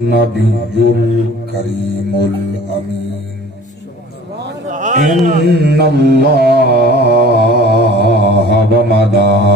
نبی الکریم الامین ان اللہ و ملائکتہ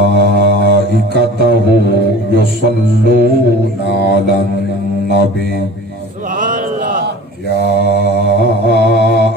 یصلون علی النبی یا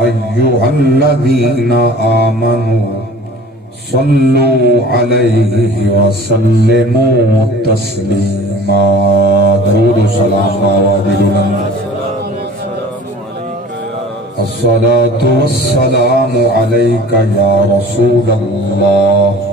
ایہا الذین آمنوا صلوا علیہ وسلموا تسلیما درود و سلام الصلاة والسلام علیک یا رسول اللہ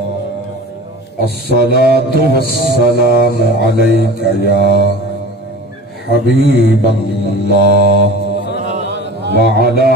الصلاة والسلام علیک یا حبیب اللہ وعلى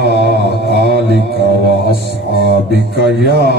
آلك وأصحابك يا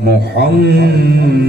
محمد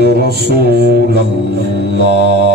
رسول الله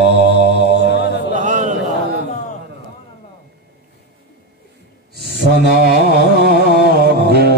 ثنا گو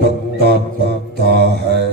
پتا پتا ہے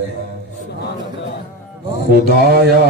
خدایا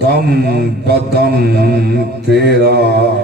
دم بدم تیرا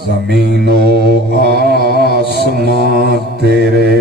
زمین و آسمان تیرے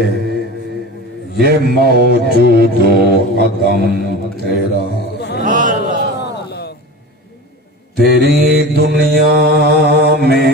یہ موجود و عدم تیرا تیری دنیا میں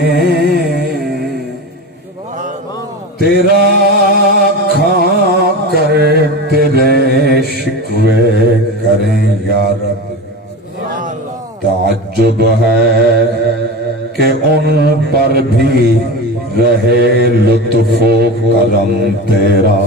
تیرا کھا کر تیرے شکوے کریں یا رب تعجب ہے کہ ان پر بھی رہے لطف و کرم تیرا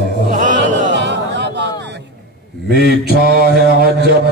میٹھا ہے عجب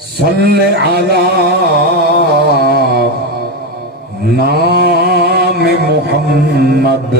صلی علی نام محمد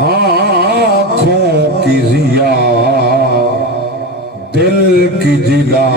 آنکھوں کی ضیا دل کی جلا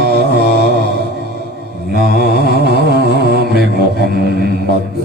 نام محمد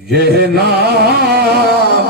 یہ نام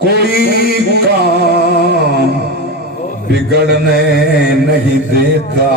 کوئی کام بگڑنے نہیں دیتا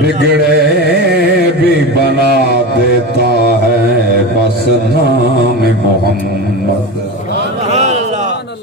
بگڑے بھی بنا دیتا ہے بس نام محمد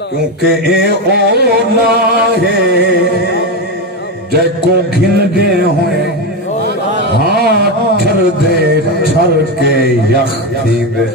کیونکہ اے او ناہے جے کو گھن دے ہوئے ہاں ٹھر دے ٹھر کے یخ تھی بے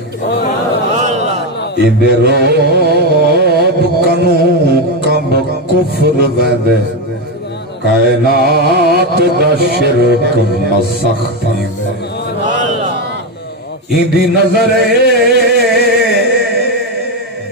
اندے روب کنو کب کفر ویدے کائنات دا شرک مسخ تھی بے اندی نظرے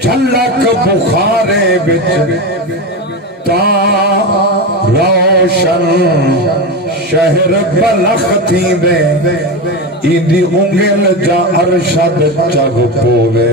جھلک بخارے بچ تا روشن شہر بلخ تھی دے ایدی انگل جا ارشد چگ پوے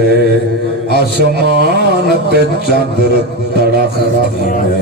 آسمان تے چادر تڑخ تھی دے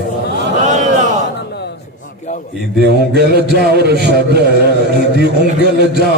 ایدی انگل جا ارشد ایدی انگل جا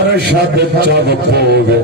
ارشد چگ پوے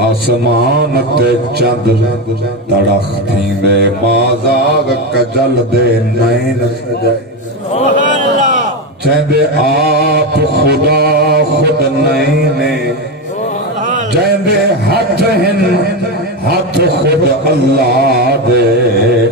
آسمان تے چادر تڑخ تھی دے مازاغ کجل دے نین سجائے جیندے آپ خدا خود نینے جیندے ہاتھ ہن ہاتھ خود اللہ دے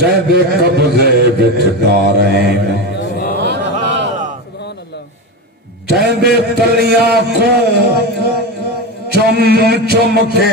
جیندے قبضے بچ دارین جیندے تلیاں کو چم چم کے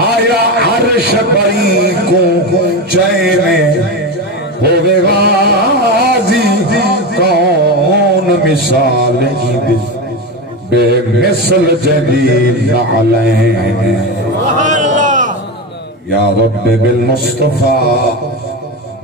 آیا عرش بئی کو چینے ہوئے غازی کون مثال بے مثل جلیل نعلین یا رب بالمصطفیٰ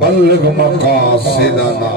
بلغ مقاصدنا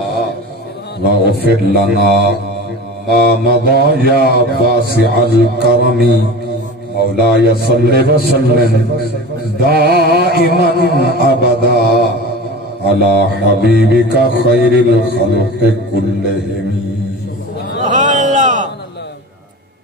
واغفر لنا ما مضى يا واسع الكرم مولاي صل وسلم دائما ابدا على حبيبك خير الخلق كلهم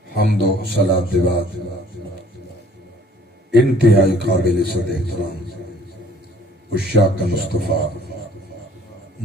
حمد و صلاة بعد انتہائی قابل صد احترام عشاق مصطفیٰ،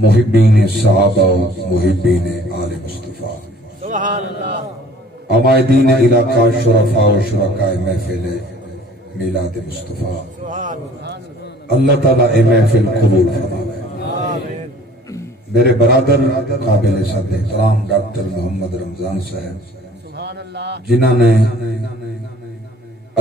محبین صحابہ و محبین آل مصطفیٰ، عمائدین علاقہ، شرفاء و شرکاء محفل میلاد مصطفیٰ، اللہ تعالیٰ اے محفل قبول فرمائے۔ میرے برادر قابل صد احترام ڈاکٹر محمد رمضان صاحب، جنہوں نے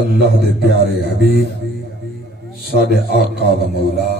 اللہ دے پیارے حبیب ساڈے آقا و مولا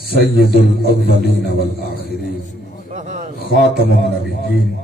سید الاولین والآخرین، خاتم النبیین،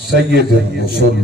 سید الرسل،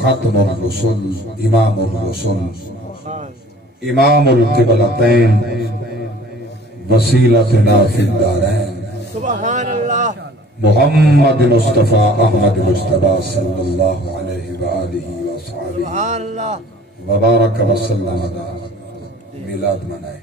ختم الرسل، امام الرسل، امام القبلتین، وسیلتنا فی الدارین، محمد مصطفیٰ احمد مصطفیٰ صلی اللہ علیہ وآلہ وصحبہ وبارک وسلم میلاد منائے۔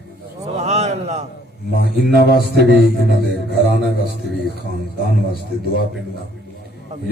ماں انہاں واسطے بھی، انہاں دے گھرانے واسطے بھی، خاندان واسطے دعا پڑھنا،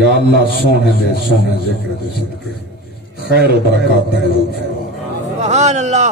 یا اللہ سونے دے سونے ذکر دے صدقے خیر و برکات دے نزول فرما۔ سبحان اللہ۔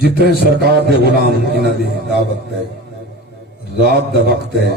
جتنے سرکار دے غلام انہاں دی دعوت ہے، رات دا وقت ہے،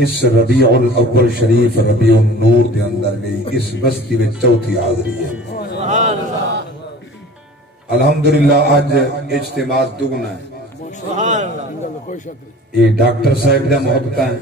اس ربیع الاول شریف ربیع النور دے اندر بھی اس بستی میں چوتھی حاضری ہے۔ سبحان اللہ۔ الحمدللہ آج اجتماع دگنا ہے۔ سبحان اللہ۔ یہ ڈاکٹر صاحب دا محبت ہے،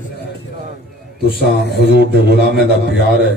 تساں حضور دے غلامے دا پیار ہے،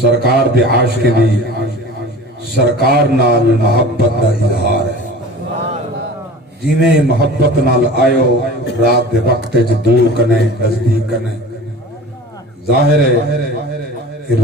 سرکار دے عاشق دی سرکار نال محبت دا اظہار ہے۔ جی میں محبت نال آئیو رات دے وقت دور کنے نزدیک کنے، ظاہر ہے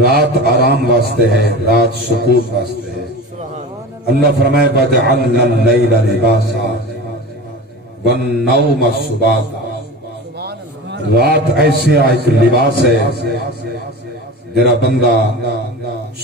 رات آرام واسطے ہے، رات سکون واسطے ہے۔ اللہ فرمائے وَجَعَلْنَا اللَّيْلَ لِبَاسًا وَالنَّوْمَ سُبَاتًا، رات ایسا ایک لباس ہے جرا بندہ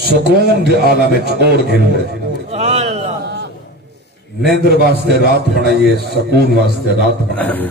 سکون دے عالم چھوڑ گھندے۔ نیندر واسطے رات بنائیے، سکون واسطے رات بنائیے،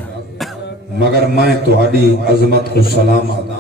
مگر میں تہاڈی عظمت کو سلام آدا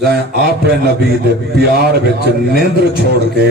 جائیں آپ نبی دے پیار وچ نیندر چھوڑ کے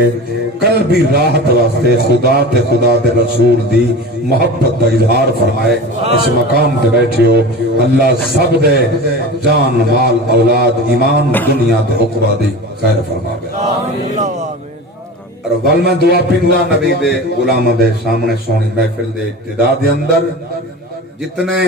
قلبی راحت واسطے خدا تے رسول دی محبت دا اظہار فرمائے۔ اس مقام تے بیٹھے ہو، اللہ سب دے جان مال اولاد ایمان دنیا تے عقبہ دی خیر فرماوے۔ اور ول میں دعا پندا نبی دے غلاماں دے سامنے سونی محفل دے ابتدا دے اندر جتنے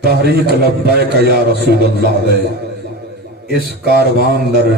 تحریک لبیک یا رسول اللہ دے اس کاروان در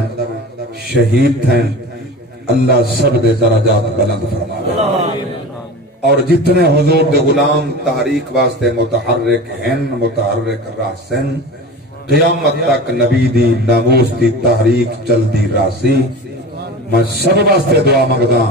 شہید ہیں، اللہ سب دے درجات بلند فرمائے۔ اور جتنے حضور دے غلام تحریک واسطے متحرک ہیں، متحرک راسن، قیامت تک نبی دی ناموس دی تحریک چل دی راسی، میں سب واسطے دعا مانگدا،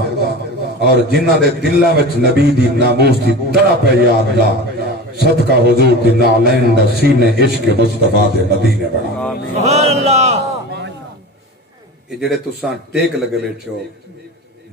اور جنہ دے دلاں وچ نبی دی ناموس دی تڑپ ہے یا اللہ، صدقہ حضور دی نعلین دا سینے عشق مصطفیٰ دے مدینے بنا۔ سبحان اللہ۔ یہ جڑے تساں ٹیک لگے بیٹھے ہو،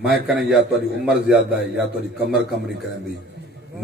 میں کہنے یا تہاڈی عمر زیادہ ہے یا تہاڈی کمر کمری کرن دی،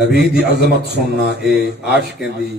نبی دی عظمت سننا اے عاشقیں دی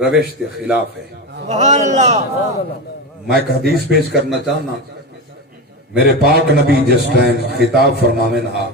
روش کے خلاف ہے۔ سبحان اللہ۔ میں ایک حدیث پیش کرنا چاہنا، میرے پاک نبی جس ٹائم خطاب فرماویں ہا،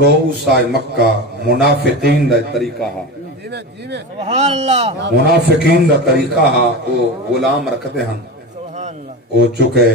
رؤسائے مکہ منافقین دا طریقہ ہا، سبحان اللہ، منافقین دا طریقہ ہا، وہ غلام رکھتے ہیں، وہ چکے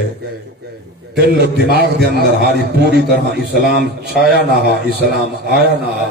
دل و دماغ دے اندر ہاری پوری طرح اسلام چھایا نہ ہا، اسلام آیا نہ ہا،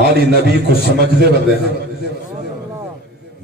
ہاری نبی کو سمجھدے بدے ہیں۔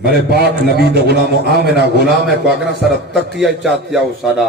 میرے پاک نبی دے غلاموں آمنہ غلام ہے کو اگر سارا تقیہ چاہتی آؤ، سارا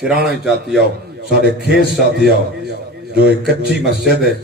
سرانہ چاہتی آؤ، سارے کھیس چاہتی آؤ، جو ایک کچی مسجد ہے،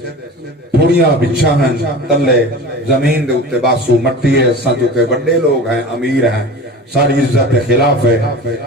پوڑیاں بچھا ہیں تلے زمین دے اتے باسو مٹی ہے، ساں جو کہ بڑے لوگ ہیں، امیر ہیں، ساری عزت کے خلاف ہے،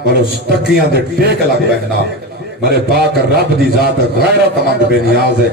اور اس تقیاں دے ٹیک لگ بہنا۔ میرے پاک رب دی ذات غیرت مند بے نیاز ہے،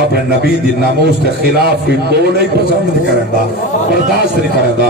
اپنے نبی دی ناموس کے خلاف کوئی بول نہیں پسند نہیں کریں دا، برداشت نہیں کریں دا،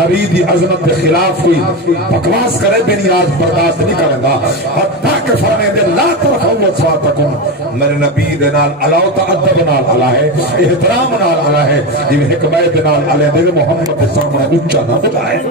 نبی دی عظمت کے خلاف کوئی بکواس کرے بے نیاز برداشت نہیں کریں دا، حتیٰ کہ فرمائے دے لا ترفعوا اصواتکم، میرے نبی دے نال علاوہ تعدب نال علا ہے، احترام نال علا ہے، جن حکمت نال علا دے محمد سامنے اچھا نہ بتائے۔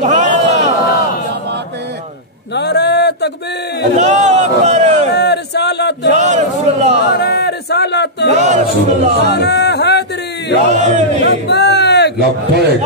نعرہ تکبیر اللہ اکبر رسالت یا رسول اللہ رسالت یا رسول اللہ حیدری لبیک لبیک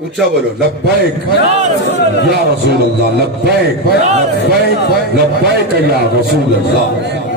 اونچا بولو لبیک یا رسول اللہ لبیک لبیک لبیک یا رسول اللہ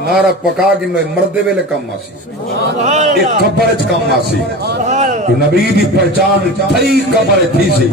نعرہ پکا کہ مردے ویلے کم آسی ایک قبر چ کم آسی نبی دی پہچان تھئی قبر تھی سی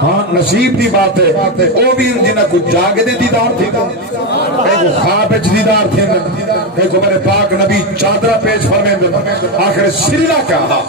ہاں نصیب دی بات ہے او بھی جنہ کو جاگ دے دیدار تھی ایک خواب اچ دیدار تھی ایک میرے پاک نبی چادرہ پیش فرمین آخر سرلا کہا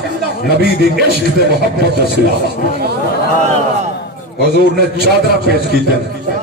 نبی دی عشق دے محبت سرلا حضور نے چادرہ پیش کی تھے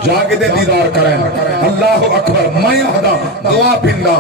جاگ دے دیدار کریں اللہ اکبر میں ہدا دعا پھندا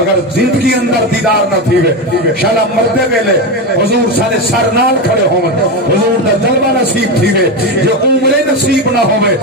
اگر زندگی اندر دیدار نہ تھی وے شالا مردے ویلے حضور سارے سر نال کھڑے ہون حضور دا جلوہ نصیب تھی وے جو عمرے نصیب نہ ہوئے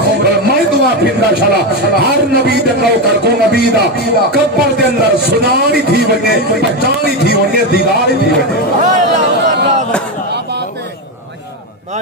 میں دعا پھندا شالا ہر نبی دے نوکر کو نبی دا قبر دے اندر سنانی تھی ونے پہچانی تھی ونے دیدار تھی ونے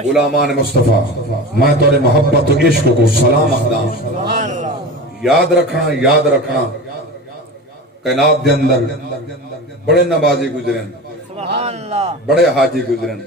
غلامان مصطفیٰ میں تورے محبت و عشق کو سلام آدھا یاد رکھنا کائنات دے اندر بڑے نمازی گزرن بڑے حاجی گزرن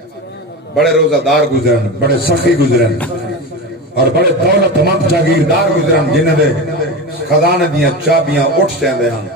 بڑے روزہ دار گزرن بڑے سخی گزرن اور بڑے دولت مند جاگیردار گزرن جنہیں دے خزانے دیاں چابیاں اٹھ چاہتے ہیں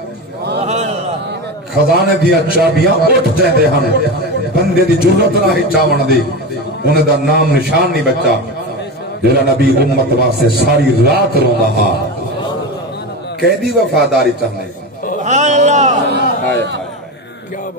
خزانے دیاں چابیاں اٹھ چاہتے ہیں بندے دی جرت نہ ہی چاون دی انہیں دا نام نشان نہیں بچا جیلا نبی امت واسطے ساری رات رو رہا قیدی وفاداری چاہنے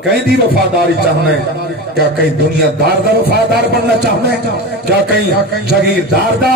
کہیں دی وفاداری چاہنے کیا کہیں دنیا دار دا وفادار بننا چاہنے کیا کہیں جگیر دار دا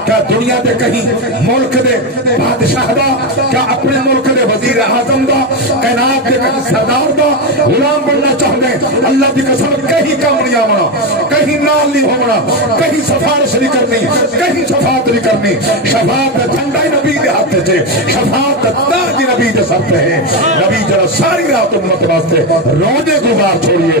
کیا دنیا دے کہیں ملک دے بادشاہ دا کیا اپنے ملک دے وزیر اعظم دا کائنات دے کہیں سردار دا غلام بننا چاہنے اللہ دی قسم کہیں کم نہیں آونا کہیں نال نہیں ہونا کہیں سفارش نہیں کرنی کہیں شفاعت نہیں کرنی شفاعت جھنڈا نبی دے ہاتھ تھے شفاعت تاج نبی دے سب پہ ہے نبی جرا ساری رات امت واسطے رونے گزار چھوڑیے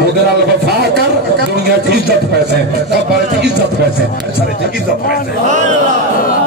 ادھر وفا کر دنیا کی عزت پیسے قبر کی عزت پیسے سارے کی عزت پیسے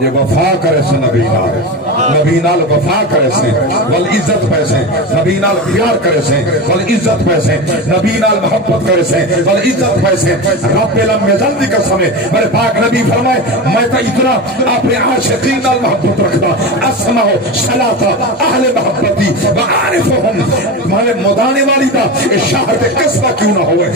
یہ وفا کرے سے نبی نال وفا کرے سے والعزت پیسے نبی نال پیار کرے سے والعزت پیسے نبی نال محبت کرے سے والعزت پیسے رب علم میں جلدی قسم ہے میرے پاک نبی فرمائے میں تو اتنا اپنے عاشقین نال محبت رکھتا اسمع صلاۃ اہل محبتی وعارفهم مالے مدانے والی دا شہر دے قصبہ کیوں نہ ہوئے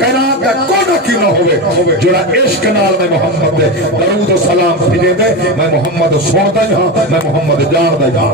کائنات کا کونا کیوں نہ ہوئے جڑا عشق نال میں محمد دے درود و سلام بھیجے دے میں محمد سنتا ہی ہاں میں محمد جانتا ہی ہاں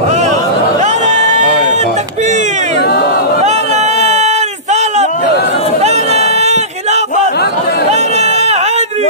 نعرہ تکبیر نعرہ رسالت نعرہ خلافت نعرہ حیدری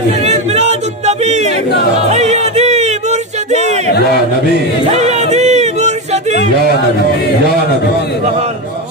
شریف میلاد النبی سیدی مرشدی یا نبی سیدی مرشدی یا نبی یا نبی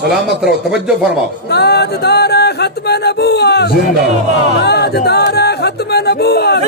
سلامت رہو توجہ فرماؤ تاجدار ختم نبوت زندہ تاجدار ختم نبوت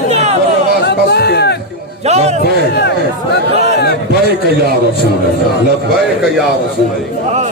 لبیک لبیک یا رسول اللہ لبیک یا رسول اللہ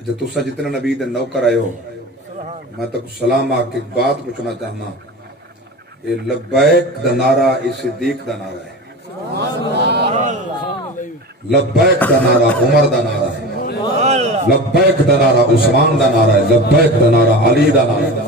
جو تُسا جتنے نبی دے نوکر آئے ہو میں تو سلام آکے بات پوچھنا چاہنا یہ لبیک دا نعرہ اس صدیق دا نعرہ ہے لبیک دا نعرہ عمر دا نعرہ ہے لبیک دا نعرہ عثمان دا نعرہ ہے لبیک دا نعرہ علی دا نعرہ ہے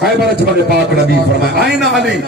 خیبر اجمل پاک نبی فرمائے آئین علی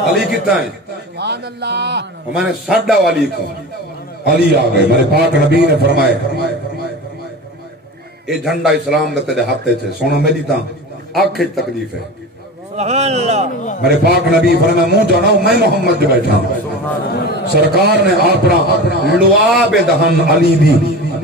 علی کتا ہے اور میں نے ساڑھا والی کو علی آگئے میرے پاک نبی نے فرمائے اے جھنڈا اسلام دے تیرے ہاتھے چھے سونا میری تاں آنکھیں تکلیف ہے میرے پاک نبی فرمائے منہ جانا ہوں میں محمد جو بیٹھا سرکار نے اپنا لعاب دہن علی دی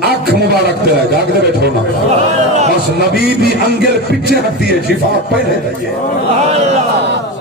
آنکھ مبارک تیرے جاگ دے بیٹھو نا بس نبی دی انگل پچھے رکھتی ہے شفاعت پہلے دائیے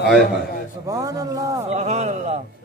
آئے آئے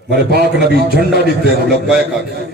میرے پاک نبی جھنڈا دیتے ہیں لبیک آکھئے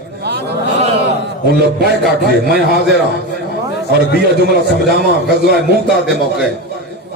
ان لبیک آکھئے میں حاضر ہوں اور دیا جملہ سمجھاما غزوہ موتا دے موقع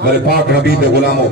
میرے پاک نبی دے غلاموں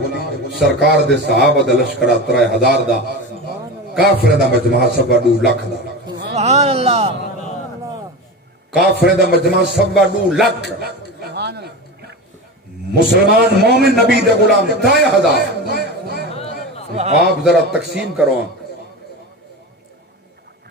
سرکار دے صحابہ دے لشکرہ 3000 دا کافر دا مجمع سبا 2 لاکھ دا کافر دا مجمع 2.5 لاکھ مسلمان مومن نبی دے غلام 3000 آپ ذرا تقسیم کرو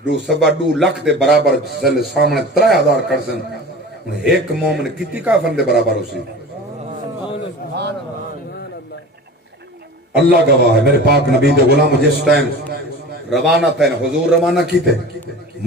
2.5 لاکھ دے برابر سامنے 3000 کرسن ایک مومن کتی کافر دے برابر اسی اللہ گواہ ہے میرے پاک نبی دے غلام جس ٹائم روانہ تھے حضور روانہ کی تھے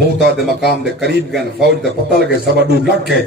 موتا دے مقام دے قریب گئے فوج دے پتہ لگے 2.5 لاکھ ہے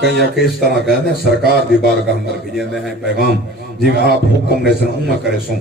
کہیں کہ اس طرح کہتے ہیں سرکار دی بارگاہ اندر بھیجندے ہیں پیغام جی میں آپ حکم نے سن امہ کرے سوں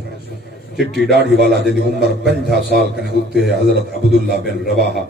چٹی ڈاڑھی والا جن دی عمر 50 سال کنے ہوتے ہیں حضرت عبداللہ بن رواحہ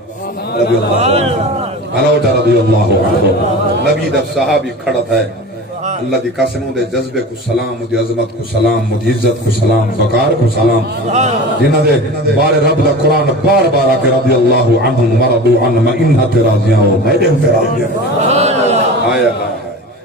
رضی اللہ عنہ نبی دا صحابی کھڑا تھا اللہ دی قسموں دے جذبے کو سلام دی عظمت کو سلام دی عزت کو سلام وقار کو سلام جنہ دے بارے رب دا قرآن بار بار آکے رضی اللہ عنہم ورضوا عنہ انہا تراضیاں ہو میڈے ہم تراضیاں آیا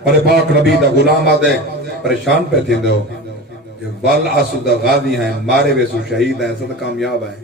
پر پاک نبی دا غلامہ دے پریشان پہ تھی دو وال آسودہ غازی ہیں مارے ویسو شہید ہیں صد کامیاب ہیں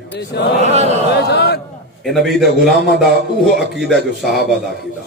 اے نبی دے غلامہ دا اوہ عقیدہ جو صحابہ دا عقیدہ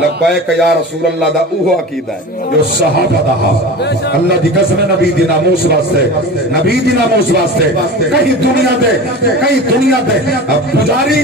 لبائک یا رسول اللہ دا اوہ عقیدہ ہے جو صحابہ دا اللہ دی قسم نبی دی ناموس واسطے نبی دی ناموس واسطے کہیں دنیا دے پجاری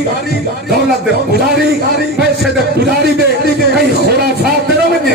دولت دے پجاری پیسے دے پجاری دے کہیں خرافات دے نہ بنے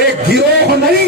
ایک گروہ نہیں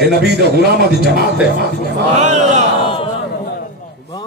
اے نبی دے غلامہ دی جماعت ہے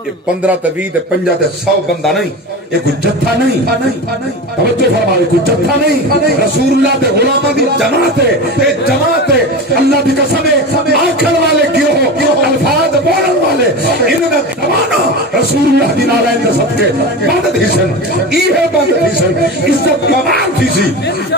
یہ 15 تے 20 تے 50 تے 100 بندہ نہیں یہ کوئی جتھا نہیں توجہ فرمائے کوئی جتھا نہیں رسول اللہ دے غلامہ دی جماعت ہے اللہ دی قسم ہے آنکھن والے کیوں الفاظ بولن والے انہوں نے زمانہ رسول اللہ دی نالین دے صدقے بندت ہی سن ایہے بندت ہی سن عزت کمال تھی سی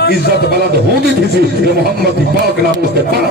عزت بلد ہوندی تھی سی یہ محمد دی پاک ناموس دے پاک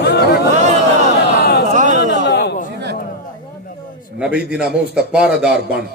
نبی دی ناموس تا پاردار بن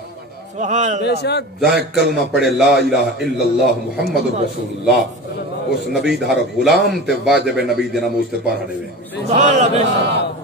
جائیں کلمہ پڑھے لا الہ الا اللہ محمد رسول اللہ اس نبی دا ہر غلام تے واجب نبی دی ناموس تے پاردے ہوئے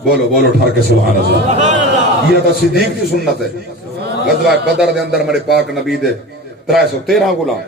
بولو ٹھار کے سبحان اللہ یہ تا صدیق دی سنت ہے غزوہ بدر دے اندر میرے پاک نبی دے 313 غلام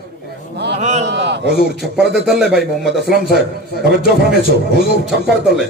حضور چھپر دے تلے بھائی محمد اسلم صاحب توجہ فرمے چھو حضور چھپر تلے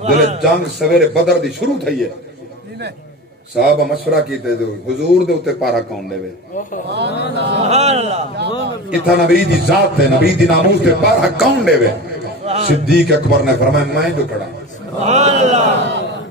جلے جنگ سویرے بدر دی شروع تھی ہے صحابہ مشورہ کیتے دے حضور دے اتے پارا کون دے وے اتھا نبی دی ذات تے نبی دی ناموس تے پارا کون دے وے صدیق اکبر نے فرمایا میں جو کھڑا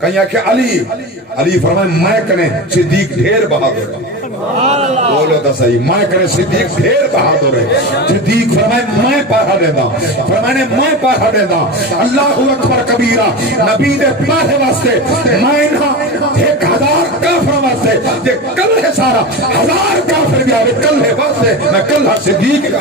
کہیں کہ علی فرمایا میں کنے صدیق ڈھیر بہادر بولو تا صحیح میں کنے صدیق ڈھیر بہادر ہے صدیق فرمایا میں پارا دے دا فرمایا میں پارا دے دا اللہ اکبر کبیرہ نبی دے پارے واسطے میں انہا 1000 کافر واسطے یہ کل ہے سارا 1000 کافر بھی آوے کل ہے واسطے میں کل ہے صدیق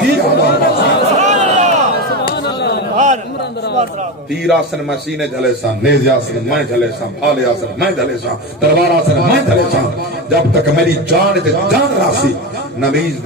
تیر آسن میں سینے جھلے سان نیز آسن میں جھلے سان بھالے آسن میں جھلے سان تلوار آسن میں جھلے سان جب تک میری جان تے جان راسی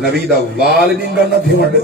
نبی دا والدین گا نہ تھی وڈے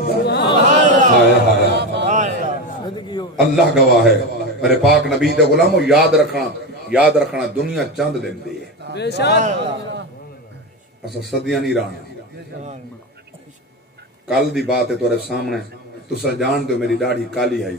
اللہ گواہ ہے میرے پاک نبی دے غلاموں یاد رکھنا دنیا چاند دن دی ہے ایسا صدیاں نہیں رہنا کل دی بات ہے تورے سامنے تو سا جان دو میری داڑھی کالی ہے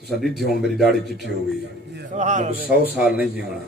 تو سا ڈٹھی ہوں میری داڑھی چٹھی ہو گئی میں کوئی 100 سال نہیں جیونا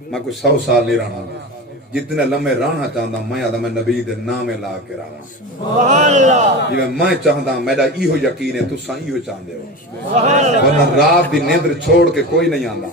میں کوئی 100 سال نہیں رہنا جتنے لمحے رہنا چاہتا میں آدھا میں نبی دے نامے لا کے رہنا جی میں چاہتا میرا ایہو یقین ہے تو سا ایہو چاہتے ہو ورنہ رات دی نیندر چھوڑ کے کوئی نہیں آندا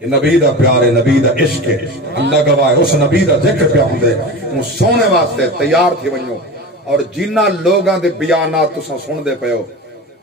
یہ نبی دا پیار ہے نبی دا عشق ہے اللہ گواہ ہے اس نبی دا ذکر پہ ہوں دے وہ سونے واسطے تیار تھی ونیو اور جنہ لوگاں دے بیانات تو سا سن دے پہ ہو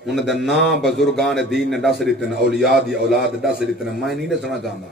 انہیں دے نام بزرگان دین نے ڈس لیتے ہیں اولیاء دی اولاد ڈس لیتے ہیں میں نہیں سنا چاہتا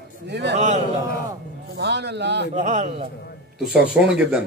تو سا سن گدن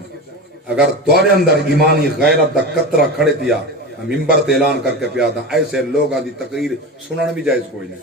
اگر توارے اندر ایمانی غیرت دا قطرہ کھڑے دیا ممبر تے اعلان کر کے پیادا ایسے لوگاں دی تقریر سنن بھی جائز کوئی نہیں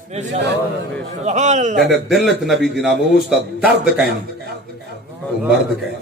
جنہیں دلت نبی دی ناموس تا درد کہیں وہ مرد کہیں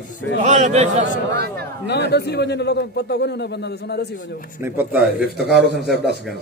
نہ دسی وجہ نے لوگوں پتہ کو نہیں ہونا بندہ سنا دسی وجہ نہیں پتہ ہے افتخار حسین صاحب دس گئے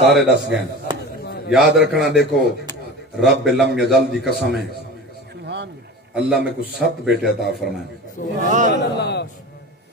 سارے دس گئے یاد رکھنا دیکھو رب لم یزل دی قسم ہے اللہ میں کو 7 بیٹے عطا فرمائے. سبحان اللہ.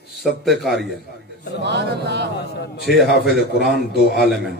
7 قاری ہیں, 6 حافظ قرآن, 2 عالم ہیں,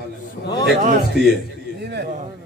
1 مفتی ہے.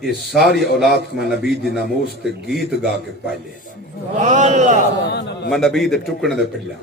یہ ساری اولاد کو میں نبی دی ناموس تے گیت گا کے پائلے. میں نبی دے ٹکڑے دے پلیا,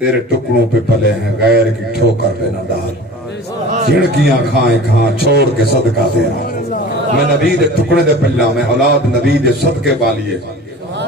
تیرے ٹکڑوں پہ پلے ہیں, غیر کی ٹھوکر پہ نہ ڈال, جھڑکیاں کھائیں کھاں چھوڑ کے صدقہ تیرا. میں نبی دے ٹکڑے دے پلیا, میں اولاد نبی دے صدقے پالیے,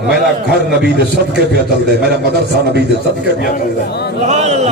میرا گھر نبی دے صدقے پہ چل دے, میرا مدرسہ نبی دے صدقے پہ چل دے.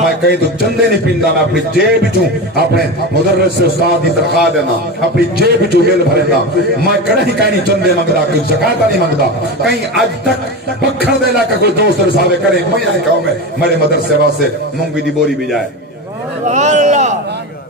میں کہیں تو چندے نہیں پیندا, میں اپنی جیب چوں اپنے مدرس سے استاد دی تنخواہ دینا, اپنی جیب چوں بل بھرنا. میں کہیں نہیں چندے منگدا, کوئی زکات نہیں منگدا. کہیں اج تک بکھر دے لا کے کوئی دوست رسالے کرے میں نہیں کہوں میں میرے مدرسے واسطے مونگی دی بوری بھی جائے.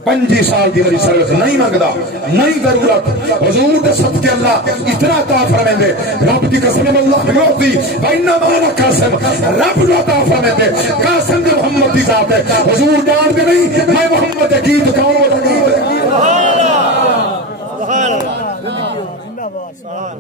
25 سال کی میری سروس نہیں منگدا, نہیں ضرورت. حضور دے صدقے اللہ اتنا عطا فرمائے دے, رب دی قسم اللہ یعطی وانما انا قاسم, رب جو عطا فرمائے دے. قاسم جو محمد دی ذات ہے, حضور جان دے نہیں میں محمد کی گیت گاؤں والا.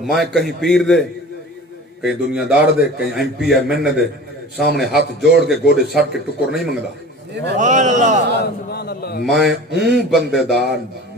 میں کہیں پیر دے, کہیں دنیا دار دے, کہیں ایم پی ایم این دے سامنے ہاتھ جوڑ کے گوڑے سٹ کے ٹکر نہیں منگدا. میں اون بندے دا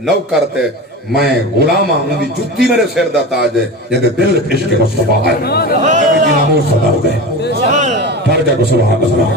نوکر تے, میں غلامہ ان دی جتی میرے سر دا تاج ہے, جہدے دل عشق مصطفیٰ ہے. نبی دی ناموس صدا ہو گئے پھر کیا کو سبحان اللہ.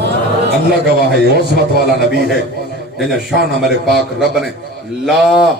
اللہ گواہ ہے, عظمت والا نبی ہے جنہیں شان میرے پاک رب نے لا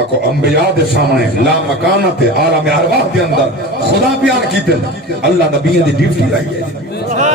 آکو انبیاء دے سامنے لا مکانت عالم ارواح دے اندر خدا بیان کیتے. اللہ نبی دی ڈیوٹی لائی ہے,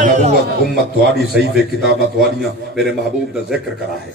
نبوت امت تواری صحیفے کتابت والیاں میرے محبوب دا ذکر کرا ہے.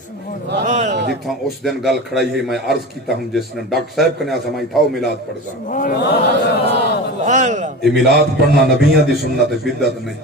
جتھاں اس دن گل کھڑائی ہے, میں عرض کیتا ہوں جس نے ڈاکٹر صاحب کنے آسمائی تھاو میلاد پڑھ سا. یہ میلاد پڑھنا نبیوں دی سنت بدعت نہیں.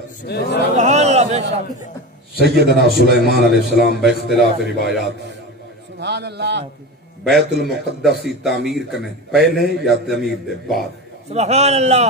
سیدنا سلیمان علیہ السلام بے اختلاف روایات بیت المقدس کی تعمیر کرنے پہلے یا تعمیر دے بعد. سبحان اللہ.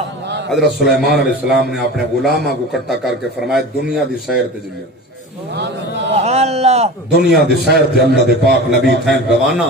حضرت سلیمان علیہ السلام نے اپنے غلامہ کو کٹا کر کے فرمایا دنیا دی سیر تے جلیا. سبحان اللہ. دنیا دی سیر تے اللہ دے پاک نبی تھیں روانہ.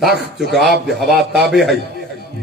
تخت چکہ آپ دے ہوا تابع ہے,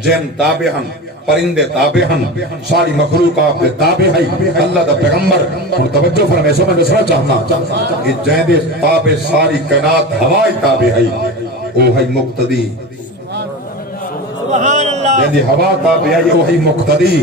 جن تابع ہن, پرندے تابع ہن, ساری مخلوق آپ دے تابع ہے. اللہ دا پیغمبر اور توجہ فرمائے سو میں دسنا چاہنا کہ جن دے تابع ساری کائنات ہوائی تابع ہے, وہ ہے مقتدی. سبحان اللہ. جن دی ہوا تابع ہے وہ ہے مقتدی.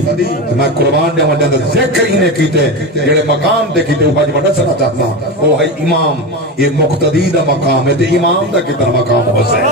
میں قربان دے مجھے ذکر ہی نے کیتے جڑے مقام دے کیتے وہ میں دسنا چاہنا وہ ہے امام. یہ مقتدی دا مقام ہے تے امام دا کتنا مقام ہو سکتا ہے.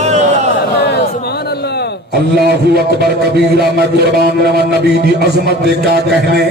سبحان اللہ. اللہ اکبر کبیرہ. میں قربان نو نبی دی عظمت دے کیا کہنے,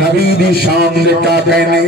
نبی دی شان دے کیا کہنے.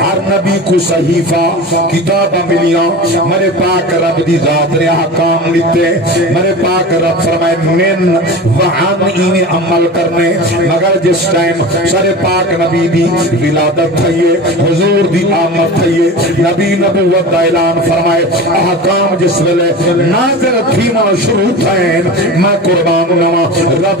ہر نبی کو صحیفہ کتاب ملیاں, میرے پاک رب دی ذات نے احکام لیتے. میرے پاک رب فرمائے من وعن انہیں عمل کرنے. مگر جس ٹائم سر پاک نبی دی ولادت تھئیے, حضور دی آمد تھئیے, نبی نبوت دا اعلان فرمائے, احکام جس ویلے نازل تھی من شروع تھائیں. میں قربان نما رب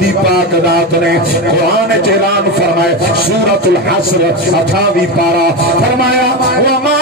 دی پاک ذات نے قرآن اعلان فرمائے سورۃ الحشر 28 پارہ فرمایا وما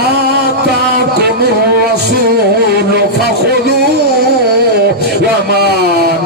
آتاکم الرسول فخذوه وما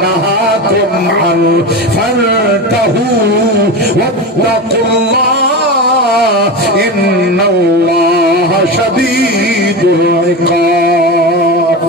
نهاکم عنه فانتهوا واتقوا الله ان الله شدید العقاب.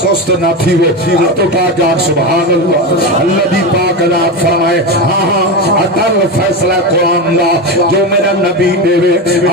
سست نہ تھی وہ تو پاک جان سبحان اللہ. اللہ دی پاک ذات فرمائے ہاں عدل فیصلہ قرآن دا جو میرا نبی دے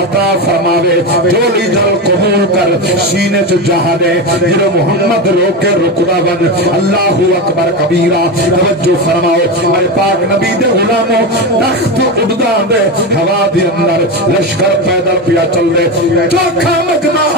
عطا فرماوے جو لی جل قبول کر سینے سے جہاں دے جنہوں محمد روکے رکڑا بن. اللہ اکبر کبیرہ. توجہ فرماؤ میرے پاک نبی دے غلاموں تخت اڑدا دے ہوا دے اندر لشکر پیدل پیا چل دے. چوکھا مجمع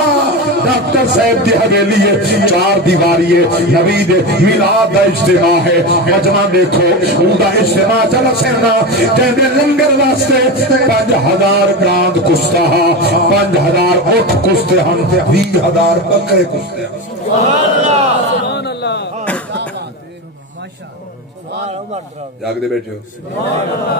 ڈاکٹر صاحب دی حویلی ہے, 4 دیواری ہے, نبی دے میلاد دا اجتماع ہے. مجمع دیکھو اوندا اجتماع چلا سینا جہدے لنگر واسطے 5000 گاند کشتا ہا, 5000 اٹھ کشتے ہن, 20,000 بکرے کشتے ہن. سبحان اللہ. جاگ دے بیٹھے ہو.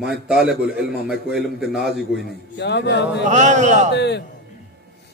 میں طالب العلم, میں کوئی علم تے ناز ہی کوئی نہیں. کیا بات ہے.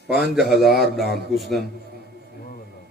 5000 ڈاند کشتن,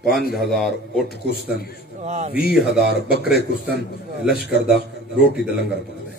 5000 اٹھ کشتن, 20,000 بکرے کستن لشکر دا روٹی دا لنگر پڑ دے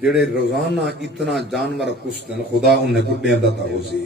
جڑے روزانہ اتنا جانور کستن خدا انہیں گڈیاں دا تا ہو سی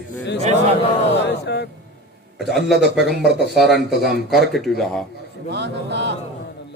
اچھا اللہ دا پیغمبر تا سارا انتظام کر کے تو جہاں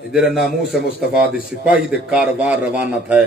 جڑے ناموس مصطفیٰ دی سپاہی دے کاروار روانہ تھے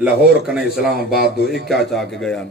لاہور کنے اسلام آباد دو ایک کیا چاہ کے گیا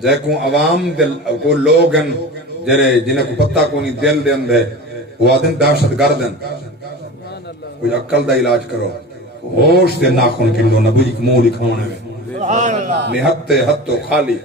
جے کو عوام دل کو لوگن جڑے جنہیں کو پتہ کو نہیں دل دے اندے وہ آدم دہشت گردن کوئی عقل دا علاج کرو ہوش دے ناخن کندو نبی منہ لکھانے میں نہتے ہتھو خالی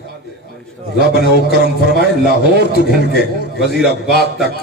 رب نے وہ کرم فرمائے لاہور تو گھن کے وزیر آباد تک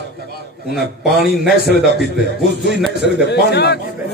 انہیں پانی نیسلے دا پیتے وضوئی نیسلے دے پانی نہ پیتے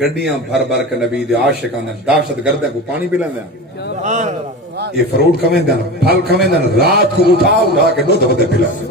گڈیاں بھر بھر کے نبی دے عاشقاں نے دہشت گردے کو پانی پلائیں دیں یہ فروٹ کھویں دیں پھل کھویں دیں رات کو اٹھا کے دودھ ودے پلائیں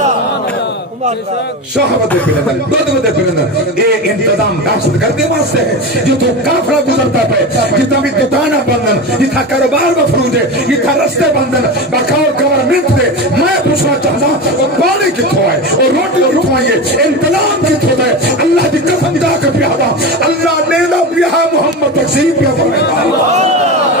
شہوت پلائیں دیں دودھ ودے پلائیں دیں یہ انتظام دہشت گردے واسطے ہے جو تو کافرہ گزرتا پہ جتا بھی دکانہ بندن جتا کاروبار مفروض ہے جتا رستے بندن بکاؤ گورنمنٹ دے میں پوچھنا چاہتا وہ پانی کتھوں ہے اور روٹی کتھوں ہے انتظام کتھوں ہے اللہ دی قسم دا کے پیادا اللہ لیلا پیاہ محمد تقسیم پیاہ فرمائے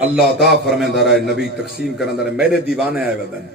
اللہ دا فرمائے دارا ہے نبی تقسیم کرنے دارا ہے میرے دیوانے آئے ودن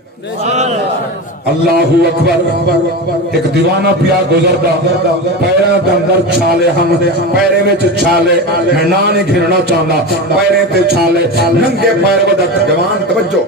اللہ اکبر ایک دیوانہ پیا گزردہ پیرے اندر چھالے ہم پیرے میں چھالے ہنانی گھرنا چاہنا پیرے تے چھالے ننگے پیرے کو در جوان توجہ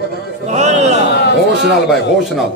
ہوش نال بھائی ہوش نال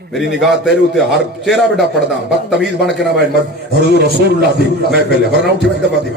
میری نگاہ تیرے ہوتے ہر چہرہ بیٹا پڑھدا بدتمیز بن کے نہ بھائی حضور رسول اللہ دی میں پہلے ورنہ اٹھی میں دبا دی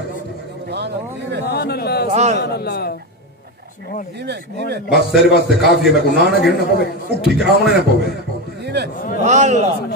بس تیرے واسطے کافی ہے میں کو نہ گرنا پوے اٹھی کے آمنے نہ پوے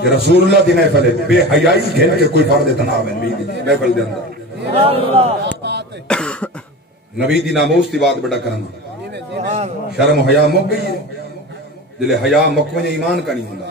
کہ رسول اللہ دی محفل ہے بے حیائی گھن کے کوئی فرد تناب ہے محفل دے اندر نبی دی ناموس دی بات بیٹا کرنا شرم حیا مک گئی ہے جلے حیا مکویں ایمان کا نہیں ہوتا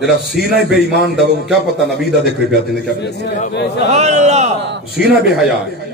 جلے سینہ بے ایمان دا وہ کیا پتہ نبی دا دیکھ رہے پیاتے نے کیا پیاتے سینہ بے حیا ہے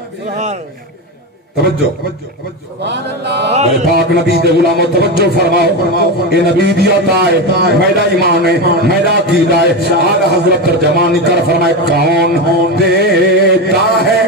توجہ میرے پاک نبی دے غلامو توجہ فرماؤ یہ نبی دی عطا ہے میرا ایمان ہے میرا عقیدہ ہے آل حضرت ترجمانی کر فرمائے کون دیتا ہے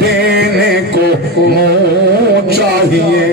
دینے کو منہ چاہیے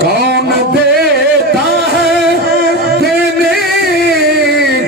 کون دیتا ہے دینے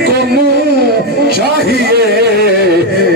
کو منہ چاہیے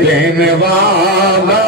دینے والا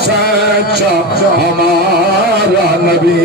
سچا ہمارا نبی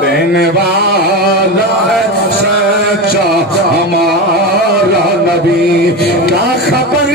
دینے والا ہے سچا ہمارا نبی کیا خبر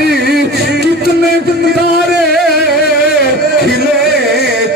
کتنے تارے کھلے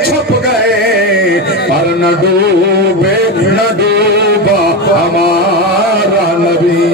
چھپ گئے پر نہ ڈوبے نہ ڈوبا ہمارا نبی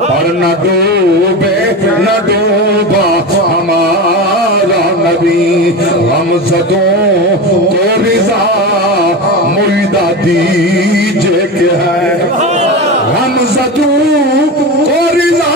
پر نہ ڈوبے نہ ڈوبا ہمارا نبی غمزدوں کو رضا مردہ دیجے کہ ہے غمزدوں کو رضا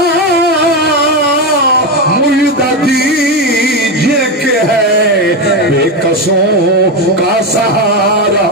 مردہ دیجے کہ ہے بے قصوں کا سہارا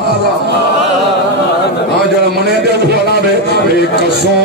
آجر منے دے بھولا بے قصوں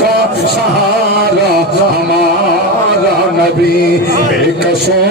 کا سہارا ہمارا نبی بے قصوں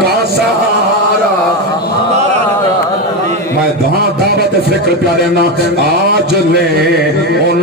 کا سہارا میں دعوت فکر پیا لینا آج لے ان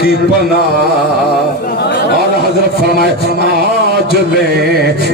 کی پناہ اور حضرت فرمائے آج لے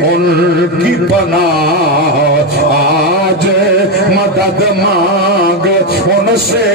ان کی پناہ آج مدد مانگ ان سے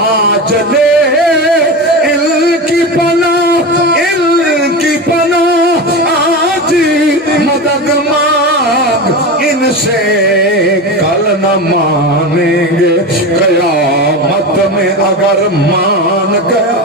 آج لے ان کی پناہ آج مدد مانگ ان سے کل نہ مانیں گے قیامت میں اگر مان گیا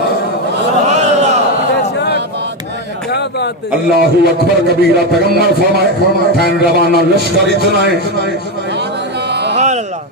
اللہ اکبر کبیرہ پیغمبر فرمائے تھین روانہ لشکر اتنا ہے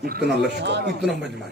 اتنا لشکر اتنا مجمع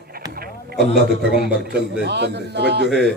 اللہ کے پیغمبر چل دے توجہ ہے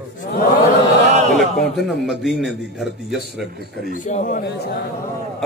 جلے پہنچے نا مدینے دی دھرتی یسرب دے قریب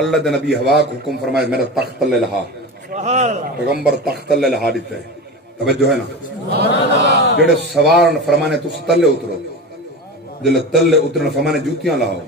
اللہ دے نبی ہوا کو حکم فرمائے میرا تخت تلے لہا پیغمبر تخت تلے لہا دیتے ہیں توجہ ہے نا جڑے سوارن فرمانے تو تلے اترو جلے تلے اترن فرمانے جوتیاں لاؤ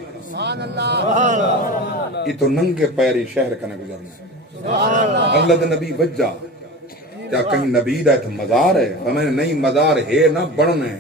یہ تو ننگے پیری شہر کنے گزرنا اللہ دے نبی وجہ کیا کہیں نبی دا ایتھا مزار ہے فرمانے نہیں مزار ہے نہ بڑھنے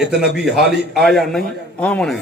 ات نبی حالی آیا نہیں آمنے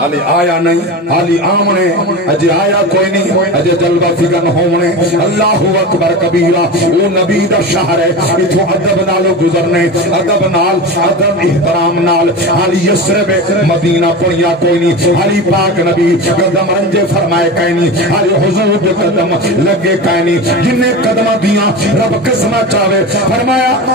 حالی آیا نہیں حالی آمنے اجے آیا کوئی نہیں اجے جلوہ فکر ہونے اللہ اکبر کبیرہ وہ نبی دا شہر ہے اتھو ادب نالو گزرنے ادب نال ادب احترام نال حالی یسرب مدینہ پڑیا کوئی نہیں حالی پاک نبی قدم رنجے فرمائے کہیں نہیں حالی حضور دے قدم لگے کہیں نہیں جنہیں قدم دیاں رب قسمہ چاہے فرمایا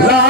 لا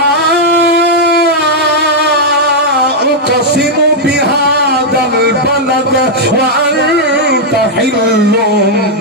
اقسم بهذا البلد وأنت حل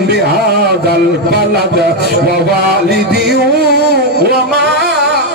بهذا البلد ووالد وما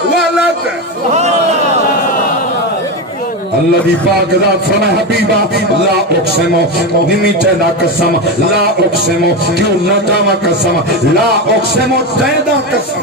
ولد اللہ دی پاک ذات فرمائے حبیبہ لا اقسم نیچے دا قسم لا اقسم کیوں نہ جاواں قسم لا اقسم تیدا قسم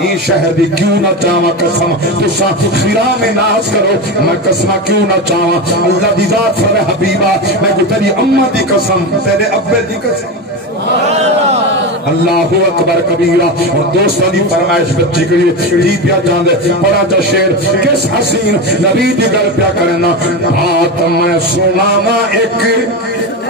این شہر دی کیوں نہ چاہاں قسم تسا خیرہ میں ناز کرو میں قسمہ کیوں نہ چاہاں اللہ دی ذات فرمائے حبیبہ میں کو تیری امہ دی قسم تیرے ابے دی قسم اللہ اکبر کبیرہ اور دوستہ دی فرمائش بچی کری جی پیا جاندے بڑا جا شیر کس حسین نبی دی گر پیا کرنا بات میں سناما ایک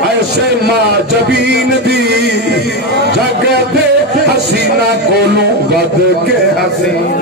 ایسے ماں جبین دی جگہ دے حسینہ کولوں ود کے حسین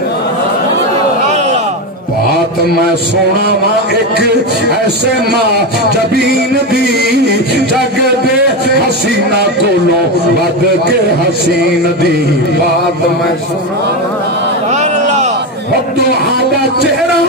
بات میں سناما ایک ایسے ماں جبین دی جگہ دے حسینہ کولوں ود کے حسین دی بات میں سناما حدو آدھا چہرہ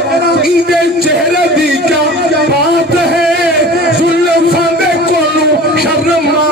ایدے چہرہ دی کیا بات ہے ظلفان دے کولوں شرما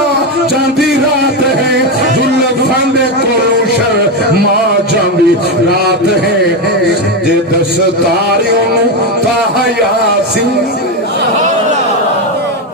جاندی رات ہے ظلفان دے کولوں شرما جاندی رات ہے جے دستاریوں تاہا یاسین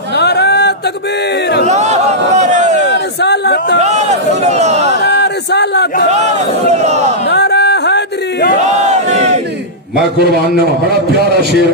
نعرہ تکبیر نعرہ رسالت نعرہ رسالت نعرہ حیدری میں قربان نے بڑا پیارا شیر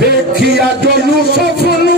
دیکھیا جو یوسف نو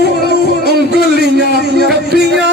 انگلیاں کٹیاں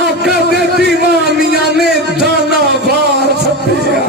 آقا دے دیوانیاں نے جانا وار سپیا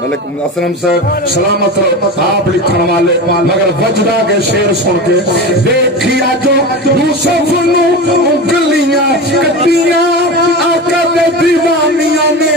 ملکم اسلام صاحب سلامت آپ لکھن والے مگر وجدہ کے شیر سن کے دیکھیا جو یوسف نو انگلیاں کٹیاں آقا دے دیوانیاں نے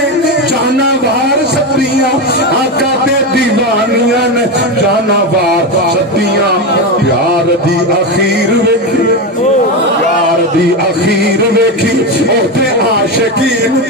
جانا وار سپیاں آقا دے دیوانیاں نے جانا وار سپیاں پیار دی اخیر ویکھی پیار دی اخیر ویکھی اوتے عاشقین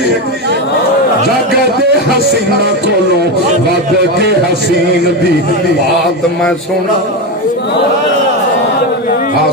جگہ دے حسینہ کولوں ود کے حسین دی بات میں سنا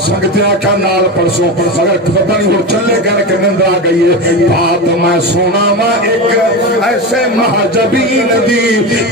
سنگتے آکھا نال پرسوں اگر پتہ نہیں ہو چلے گئے کہ نندر آ گئی ہے بات میں سنا ما ایک ایسے مہجبین دی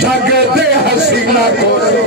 جگہ دے حسینہ کولوں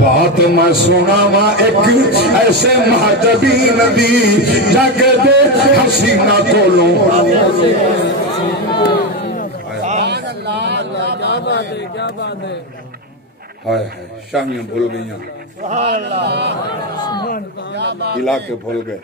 بات میں سنا ما ایک ایسے مہجبین دی جگہ دے حسینہ کولوں کیا بات ہے ہائے ہائے شاہیاں بھول گئیاں علاقے بھول گئے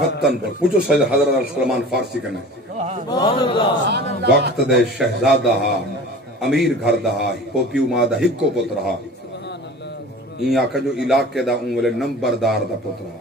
وطن پر پوچھو سید حضرت سلمان فارسی کنے وقت دے شہزادہ ہا امیر گھر دہا پوپیو مادہ ہکو پوت رہا این آکھا جو علاقے دا انگلے نمبردار دا پوت رہا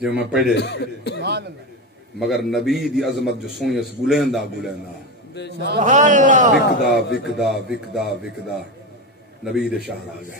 جو میں پڑھے مگر نبی دی عظمت جو سنی اس گلیندہ وکدا وکدا وکدا وکدا نبی دے شہر آ گئے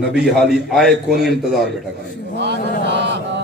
نبی حالی آئے کونی انتظار بیٹھا کریں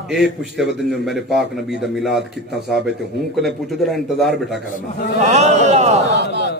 اے پوچھتے وقت جو میرے پاک نبی دا میلاد کتنا ثابت ہے ہوں کنے پوچھو جرا انتظار بیٹھا کرنا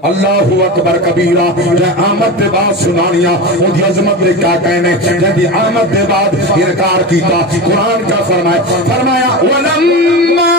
اللہ اکبر کبیرہ جے آمد دے بعد سنانیاں ان دی عظمت دے کیا کہنے جے دی آمد دے بعد انکار کیتا قرآن کا فرمایا وَلَمَّا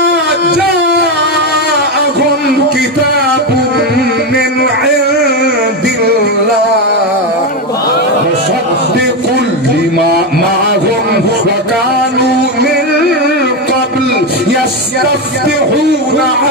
جَاءَ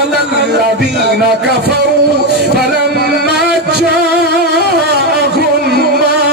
على الذين كفروا فلما جاءهم ما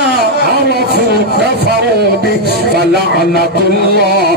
عرفوا كفروا به فلعنة الله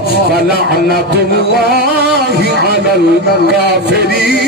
على الكافرين.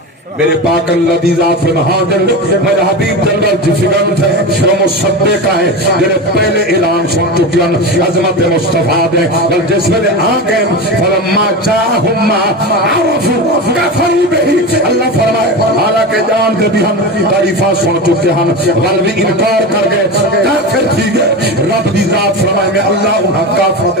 میرے پاک اللہ دی ذات فرما حاضر میرے حبیب جنرل جفگن تھے وہ مصدق ہے جنہیں پہلے اعلان سن چکے ہیں عظمت مصطفیٰ دے جس میں آگے فلما جاءهم ما عرفوا كفروا به اللہ فرمائے حالانکہ جان کے بھی ہم تعریفہ سن چکے ہیں غل بھی انکار کر گئے کافر تھی گئے رب دی ذات فرمائے میں اللہ انہا کافرت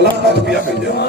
لعنت بھی اپن جائے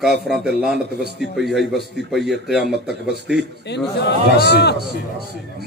کافران تے لعنت وستی پئی ہے قیامت تک وستی راسی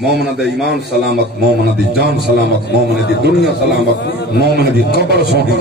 مومن دے ایمان سلامت مومن دی جان سلامت مومن دی دنیا سلامت مومن دی قبر سونی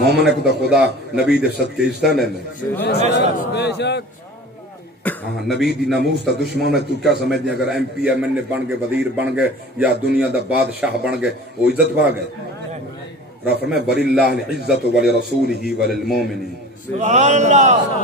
مومن کو خدا نبی دے صدقے حصہ لینے نبی دی ناموس تا دشمن ہے تو کیا سمجھ دیں اگر ایم پی ایم این بن گئے وزیر بن گئے یا دنیا دا بادشاہ بن گئے وہ عزت پا گئے فرمائے وَلِلَّهِ الْعِزَّةُ وَلِرَسُولِهِ وَلِلْمُؤْمِنِينَ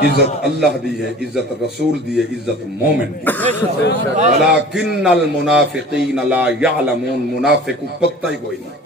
عزت اللہ دی ہے عزت رسول دی ہے عزت مومن دی وَلَكِنَّ الْمُنَافِقِينَ لَا يَعْلَمُونَ منافق کو پتہ ہی کوئی نہیں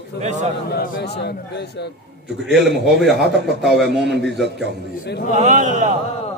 چونکہ علم ہوئے ہاں تک پتہ ہوئے مومن دی عزت کیا ہوندی ہے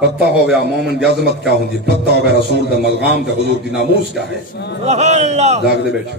پتہ ہوئے مومن دی عظمت کیا ہوندی ہے پتہ ہوئے رسول دا ملغام دے حضور دی ناموس کیا ہے جاگ دے بیٹھو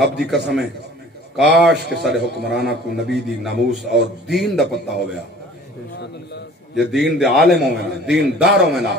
رب دی قسم ہے کاش کے سارے حکمرانہ کو نبی دی ناموس اور دین دا پتہ ہو گیا یہ دین دے عالموں میں نہ دین داروں میں نہ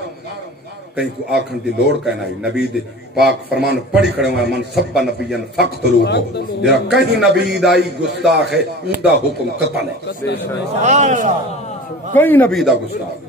کہیں کو آکھن دی لوڑ کہنا ہی نبی دے پاک فرمان پڑھی کھڑے ہوئے من سب نبیین فقتلوہو جرا کہیں نبی دائی گستاخ ہے ان دا حکم قتل ہے کہیں نبی دا گستاخ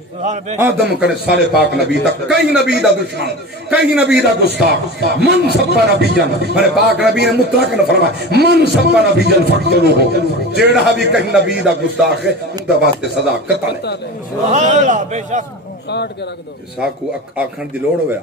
آدم کرے سارے پاک نبی دا کہیں نبی دا دشمن کہیں نبی دا گستاخ من سب نبیین میرے پاک نبی نے مطلق نہ فرمایا من سب نبیین فقتلوہو جیڑا بھی کہیں نبی دا گستاخ ہے ان دا واسطے سزا قتل ہے سبحان اللہ بے شک ساکو آکھن دی لوڑ ہویا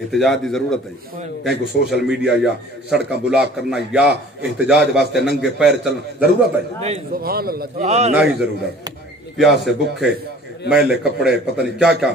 احتجاج دی ضرورت ہے کہیں کو سوشل میڈیا یا سڑکاں بلاک کرنا یا احتجاج واسطے ننگے پیر چلنا ضرورت ہے نہ ہی ضرورت پیاسے بکھے میلے کپڑے پتہ نہیں کیا کیا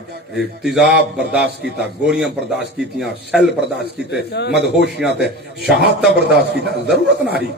تیزاب برداشت کیتا گولیاں برداشت کیتیاں شیل برداشت کیتے مدہوشیاں تے شہادتہ برداشت کیتا ضرورت نہ ہی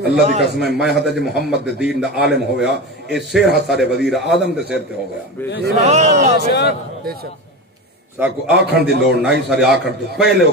اللہ دی قسم ہے میں حضرت محمد دے دین دا عالم ہویا اے سیر سارے وزیر آدم دے سیر تے ہو گیا ساکو آکھن دی لوڑ نہیں سارے آکھن تو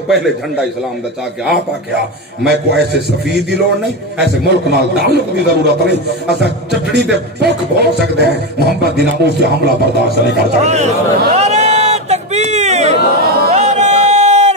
پہلے جھنڈا اسلام دا چاہ کے آپ آکھیا میں کو ایسے سفید دی لوڑ نہیں ایسے ملک نال تعلق دی ضرورت نہیں اسا چٹڑی تے بھوک بھول سکتے ہیں محمد دی ناموس سے حملہ برداشت نہیں کر سکتے نعرہ تکبیر نعرہ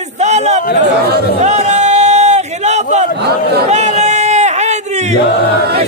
رسالت نعرہ خلافت نعرہ حیدری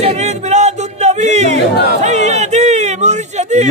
شہید میلاد النبی سیدی مرشدی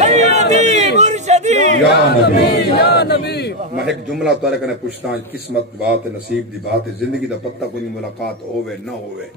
سیدی مرشدی یا نبی میں ایک جملہ تارے کنے پوچھتا ہوں قسمت بات نصیب دی بات زندگی دا پتہ کوئی ملاقات ہوئے نہ ہوئے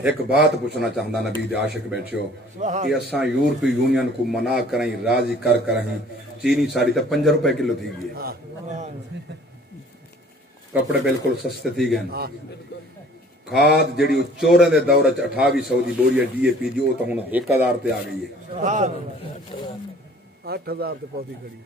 ایک بات پوچھنا چاہتا نبی دے عاشق بیٹھو کہ اساں یورپی یونین کو منع کریں راضی کریں چینی ساڑی تا 5 روپے کلو تھی گئی کپڑے بالکل سستے تھی گئے کھاد جڑی چورے دے دورہ 2800 دی بوریا ڈی اے پی دی وہ تو ہن 1000 تے آ گئی ہے 8000 تے پہنچی گئی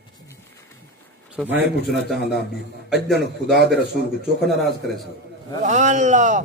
میں پوچھنا چاہتا بھی اجن خدا دے رسول کو چوکھا ناراض کرے سب سبحان اللہ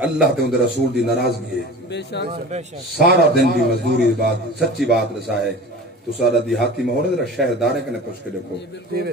اللہ تے اندر رسول دی ناراضگی ہے سارا دن دی مزدوری بات سچی بات رسا ہے تو سارا دیہاتی ماحول ہے شہردارے کنے پوچھ کے دیکھو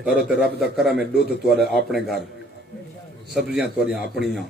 کرو تے رب دا کرم ہے دودھ توالے اپنے گھر سبزیاں تولیاں اپنیاں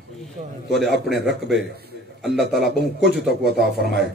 توالے اپنے رقبے اللہ تعالیٰ بہت کچھ تک عطا فرمائے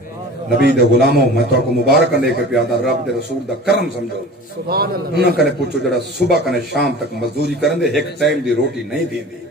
نبی دے غلاموں میں تو کو مبارک لے کے پیادا رب دے رسول دا کرم سمجھو انہاں کنے پوچھو جڑا صبح کنے شام تک مزدوری کرن دے ایک ٹائم دی روٹی نہیں دیندی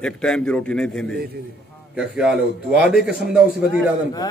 ایک ٹائم دی روٹی نہیں دیندی کیا خیال ہے دعا دے کے سمجھا اسی وزیر اعظم کو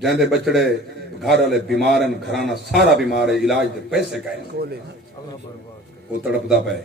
جہاں بچڑے گھر والے بیمارن گھرانا سارا بیمار ہے علاج دے پیسے کائیں وہ تڑپ دا پہ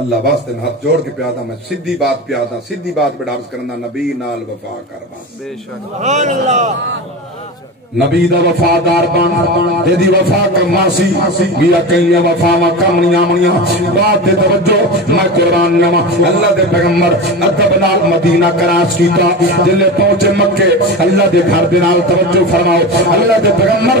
اللہ واسطے میں ہاتھ جوڑ کے پیادا میں سیدھی بات پیادا سیدھی بات پہ ڈارس کرنا نبی نال وفا کروا سبحان اللہ نبی دا وفادار بن تیری وفا کماسی بیا کئی وفاواں کمنیاں منیاں بات دے توجہ میں قرآن نما اللہ دے پیغمبر ادب نال مدینہ کراس کیتا جلے پہنچے مکے اللہ دے گھر دے نال توجہ فرماؤ اللہ دے پیغمبر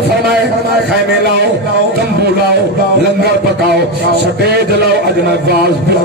فرمائے خیمے لاؤ تمبو لاؤ لنگر پکاؤ سٹیج لاؤ اجنب واز بلا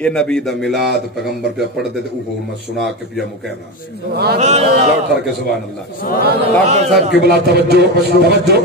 یہ نبی دا میلاد پیغمبر پہ پڑھ دے تے اوہ میں سنا کے پیا مکہنا لوٹ کر کے سبحان اللہ ڈاکٹر صاحب کی بلا توجہ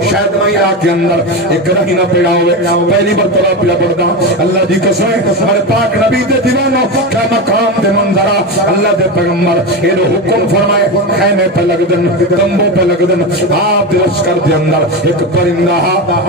شاید میں عراق کے اندر ایک رہی نہ پیڑا ہوئے پہلی مرتبہ پیا پڑھدا اللہ دی قسم ہمارے پاک نبی دے دیوانوں کیا مقام دے منظرہ اللہ دے پیغمبر یہ حکم فرمائے خیمے پہ لگ دن تمبو پہ لگ دن آپ دے لشکر دے اندر ایک پرندہ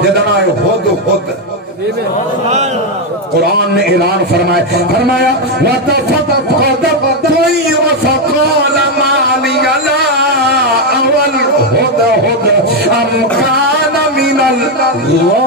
جدنا ہد قرآن نے اعلان فرمایا وَتَفَقَدَ الطَّيْرَ فَقَالَ مَا لِيَ لَا أَرَى الْهُدْهُدَ أَمْ كَانَ مِنَ الْغَائِبِينَ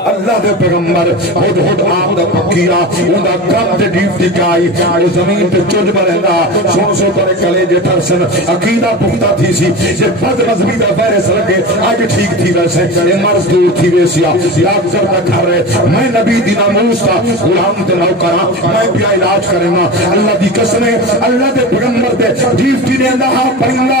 اللہ دے پیغمبر خود آپ دا پکیا ان دا کم تے ڈیوٹی کائی وہ زمین تے چج برہندا سن سو ترے کلیجے ترسن عقیدہ پختہ تھی سی جے بد مذہبی دا وائرس لگے آگے ٹھیک تھی ویسے یہ مرض دور تھی ویسیا ڈاکٹر دا گھر رہے میں نبی دی ناموس کا غلام تے نوکراں میں پیا علاج کرے نا اللہ دی قسم اللہ دے پیغمبر دے ڈیوٹی نے اندہ پرندہ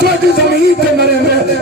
چج زمین تے مرے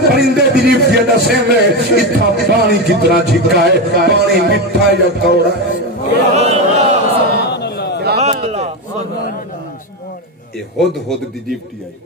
پرندے دی ڈیوٹی دسے میں اتھا پانی کتنا جھکا ہے پانی مٹھا یا کوڑا یہ ہد ہد دی ڈیوٹی آئی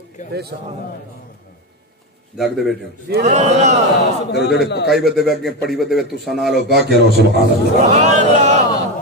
جاگ دے بیٹھے ہو جڑے پکائی بدے وے پڑی بدے وے تو سنا لو باقی رہو سبحان اللہ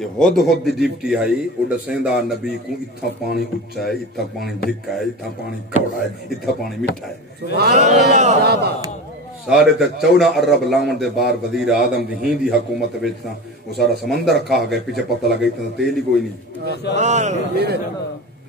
یہ ہد ہد دی ڈیوٹی آئی وہ دسیندا نبی کو اتھا پانی اچھا ہے اتھا پانی جھکا ہے اتھا پانی کوڑا ہے اتھا پانی مٹھا ہے سبحان اللہ سارے تے 14 ارب لاون دے بار وزیر اعظم دی ہی دی حکومت وچ تاں وہ سارا سمندر کھا گئے پیچھے پتہ لگئی تے تیل ہی کوئی نہیں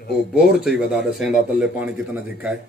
وہ بور چئی ودا دسیندا تلے پانی کتنا جھکا ہے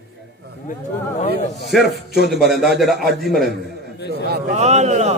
صرف چونج مریندا جڑا اج ہی مریندا سبحان اللہ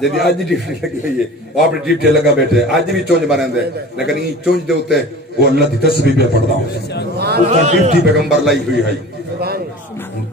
جدی اج ڈیوٹی لگی ہوئی ہے وہ اپنی ڈیوٹی لگا بیٹھے اج بھی چونج مریندا لیکن یہ چونج دے اوتے وہ اللہ دی تسبیح پہ پڑھدا ہوں اوتا ڈیوٹی پیغمبر لائی ہوئی ہے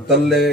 تلے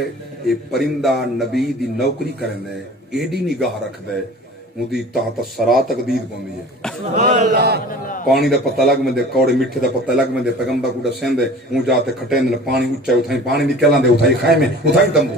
یہ پرندہ نبی دی نوکری کریں دے ایڈی نگاہ رکھ دے مودی تحت سرا تک دید پوندی ہے پانی دا پتہ لگ میں دے کوڑے مٹھے دا پتہ لگ میں دے پیغمبر کو دسین دے ہوں جاتے کھٹے دے پانی اچھا اتھائی پانی نکلان دے اتھائی خیمے اتھائی تمبو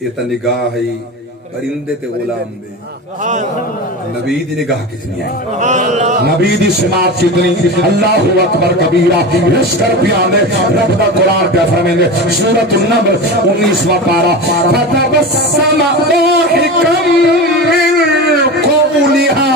یہ تا نگاہ ہے پرندے تے غلام دے نبی دی نگاہ کتنی ہے نبی دی سماعت کتنی اللہ اکبر کبیرہ لشکر پیاندے رب دا قرآن پہ فرمیندے سورۃ النمل 19واں پارہ فتبسم ضاحکا من قولها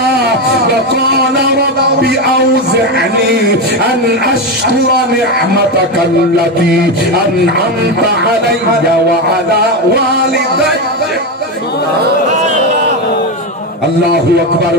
وقال رب اوزعني ان اشكر نعمتك التي انعمت علي وعلى والدي اللہ اکبر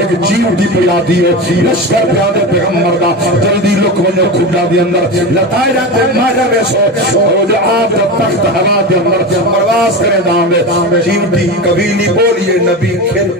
ایک جیو دی پیادی ہے لشکر پیادے پیغمبر دا جلدی لک ونجو کھڑا دی اندر لتائے جاتے ماجہ میں سو اور جو آپ جب تخت ہوا دی اندر پرواز کرے دامے جیو دی قبیلی بولیے نبی کھل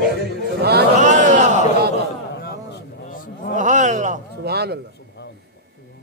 سبحان اللہ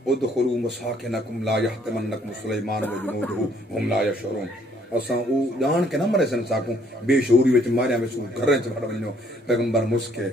ادخلوا مساکنکم لا یحتمنکم سلیمان و جنودہ ہم لا یشعرون اساں او جان کے نہ مرے سن ساکوں بے شعوری وچ ماریا میں سو گھریں چ پڑ ونجو پیغمبر مسکے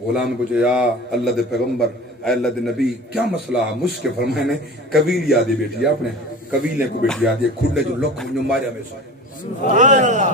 غلام پوچھے یا اللہ دے پیغمبر اے اللہ دے نبی کیا مسئلہ ہے مسکے فرمائے نے قبیلہ دی بیٹی اپنے قبیلے کو بیٹی آدی کھڑے جو لوگ ونجو ماریا میں سو سبحان اللہ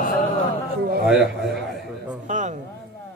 ہائے ہائے ہائے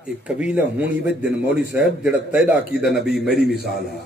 ایک قبیلہ ہونی وچ دن مولوی صاحب جڑا تیرا عقیدہ نبی میری مثال ہے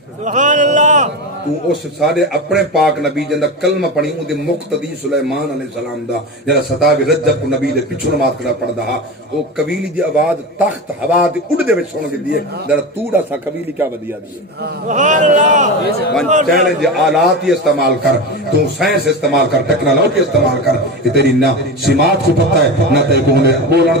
سبحان اللہ تو اس سارے اپنے پاک نبی جندہ کلمہ پڑھی ان دے مقتدی سلیمان علیہ السلام دا جنہ ستاوی رجب کو نبی دے پچھو نماز کڑا پڑھ دا وہ قبیلی دی آواز تخت ہوا دی اڑ دے وچ سن کے دیے در توڑا سا قبیلی کیا ودیا دیے سبحان اللہ من چیلنج آلات ہی استعمال کر تو سائنس استعمال کر ٹیکنالوجی استعمال کر یہ تیری نہ سماعت کو پتہ ہے نہ تے کو بولن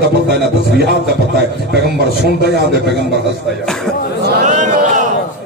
دا پتہ ہے نہ تصریحات دا پتہ ہے پیغمبر سندا یا دے پیغمبر ہستا یا سبحان اللہ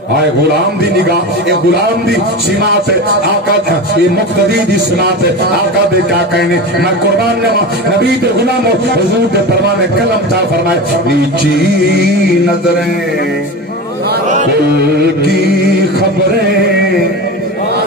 آئے غلام دی نگاہ یہ غلام دی سماعت ہے آقا یہ مقتدی دی سماعت ہے آقا دے کیا کہنے میں قربان نبی دے غلام حضور دے فرمانے کلم تا فرمائے نیچی نظریں کل کی خبریں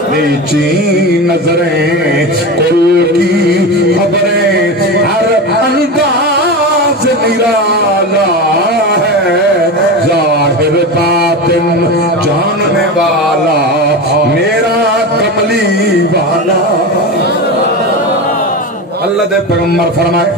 نیچی نظریں کل کی خبریں ہر انداز نرالا ہے ظاہر باطن جاننے والا میرا کملی والا اللہ دے پیغمبر فرمائے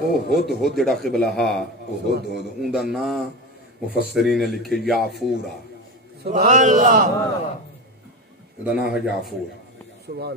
او ہد جڑا قبلہ ہا او ہد اون دا نام مفسرین نے لکھے یعفورا سبحان اللہ دا نام ہے یعفور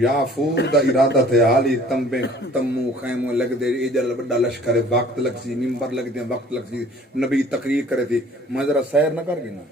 یعفور دا ارادہ تھے حالی تمبے تمو خیموں لگ دے ایجل بڑا لشکر وقت لگ سی ممبر لگ دے وقت لگ سی نبی تقریر کرے تھی میں ذرا سیر نہ کر گنا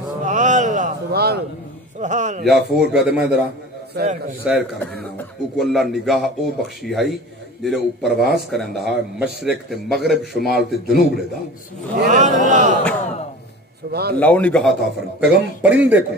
سبحان اللہ سبحان اللہ یعفور پہ میں ذرا سیر کر گنا او کو اللہ نگاہ او بخشی آئی جلے او پرواز کریں دا مشرق تے مغرب شمال تے جنوب لے دا سبحان اللہ اللہ او نگاہ تا فرم پیغم پرندے کو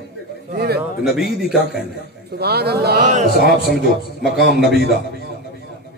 نبی دی کیا کہنا ہے سبحان اللہ صاحب سمجھو مقام نبی دا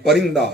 پرندہ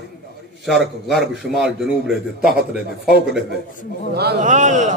شرق غرب شمال جنوب لے دے تحت لے دے فوق لے دے سبحان اللہ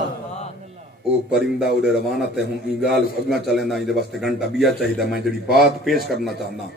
او پرندہ اوڑے روانت ہے ہم ایگال اگنا چلیں دا اندے بستے گھنٹا بیا چاہی دا میں جڑی بات پیش کرنا چاہنا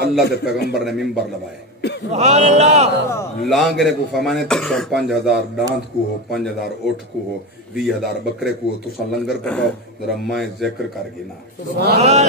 اللہ دے پیغمبر نے ممبر لبائے سبحان اللہ لانگنے کو فرمانے تے 5000 دانت کو ہو 5000 اٹھ کو ہو 20000 بکرے کو ہو تساں لنگر پکاؤ ذرا میں ذکر کر گینا سبحان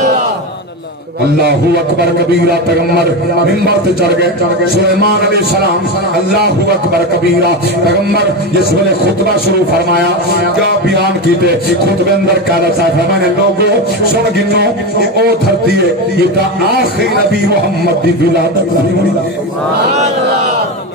اللہ اللہ اکبر کبیرہ پیغمبر ممبر تے چڑھ گئے سلیمان علیہ السلام اللہ اکبر کبیرہ پیغمبر جس ویلے خطبہ شروع فرمایا کیا بیان کیتے خطبے اندر کہا تھا فرمانے لوگوں سن گنو یہ او دھرتی ہے یہ تا آخری نبی محمد دی ولادت ہوئی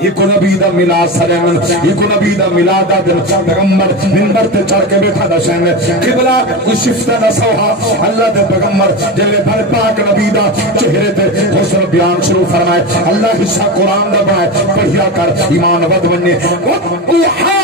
یہ کو نبی دا ملاد سلام یہ کو نبی دا ملاد دن پیغمبر منبر تے چڑھ کے بیٹھا دا شہن قبلہ کوئی شفتہ نہ سوہا اللہ دے پیغمبر جلے بھر پاک نبی دا چہرے تے حسن بیان شروع فرمائے اللہ حصہ قرآن دا بائے پڑھیا کر ایمان ود بننے وَقُحَا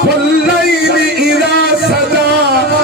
وَاللَّيْلِ إِذَا سَجَا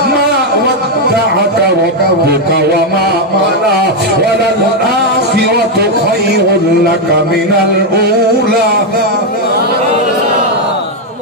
مَا وَدَّعَكَ رَبُّكَ وَمَا قَلَى وَلَلْآخِرَةُ خَيْرٌ لَكَ مِنَ الْأُولَى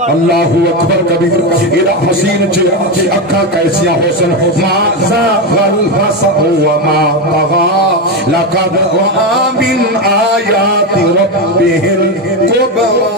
اللہ اکبر کبیر الہ حسین چی اکھا کیسیا حسن ما زاغ البصر وما طغى لقد رأى من آیات ربه الكبرى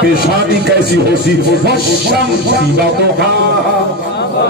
پیشانی کیسی ہوسی والشمس وضحاها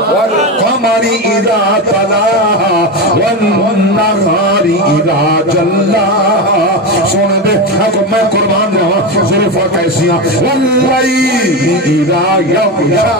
والقمر اذا تلاها والنهار اذا جلاها سن دے اب میں قربان رہا ظروفہ کیسیاں واللیل اذا یغشا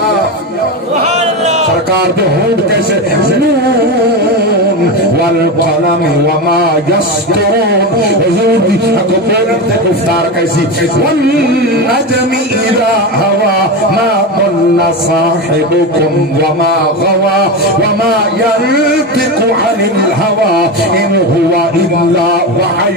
سرکار دے ہونٹ کیسے نون والقلم وما یسطرون حضور دی اب بولن تے گفتار کیسی والنجم اذا ہوا ما ضل صاحبكم وما غوا وما ينطق عن الهوى إن هو إلا وحي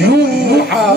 يوحى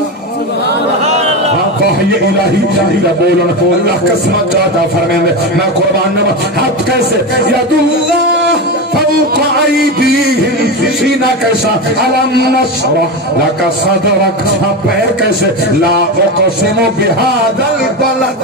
وحی الہی چاہیے بولن اللہ قسمت چاہتا فرمائیں میں قربان نبا حد کیسے ید اللہ فوق عیدیہم سینہ کیسا علم نشرح لکا صدرک پیر کیسے لا اقسم بہذا البلد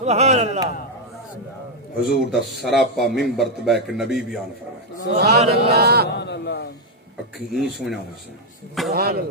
سبحان اللہ حضور دا سراپا ممبر تبہ کے نبی بیان فرمائے سبحان اللہ اکھی ہی سونا حسن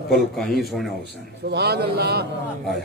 پلکا ہی سونا حسن سبحان اللہ آئے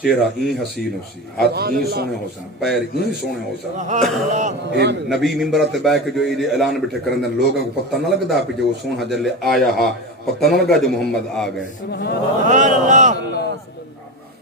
چہرہ ہی حسین حسی ہاتھ ہی سونے حسن پیر ہی سونے حسن نبی ممبر تبہ کے جو اعلان بیٹھے کرندن لوگوں کو پتہ نہ لگتا پہ جو وہ سونا جلے آیا ہا پتہ نہ لگا جو محمد آ گئے سبحان اللہ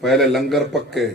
پہلے لنگر پکے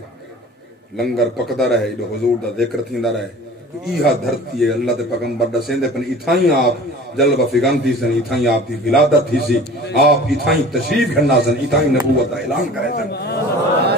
لنگر پکدا رہے جو حضور دا ذکر تھیندا رہے تو ایہا دھرتی ہے اللہ دے پیغمبر دا سیندے پن ایتھائیں آپ جلوہ فگن تھی سن ایتھائیں آپ دی ولادت تھی سی آپ ایتھائیں تشریف کرنا سن ایتھائیں نبوت دا اعلان کرے سن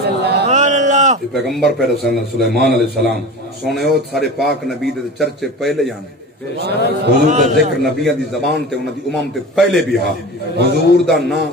سبحان اللہ پیغمبر پہ رسول سلیمان علیہ السلام سونے ہو سارے پاک نبی دے چرچے پہلے جانے حضور دا ذکر نبیہ دی زبان تے انہاں دی امام تے پہلے بھی ہا حضور دا نام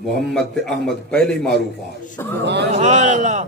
محمد تے احمد پہلے ہی معروف ہا سبحان اللہ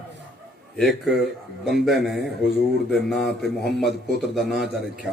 ایک بندے نے حضور دے نا تے محمد پوتر دا نا چا رکھیا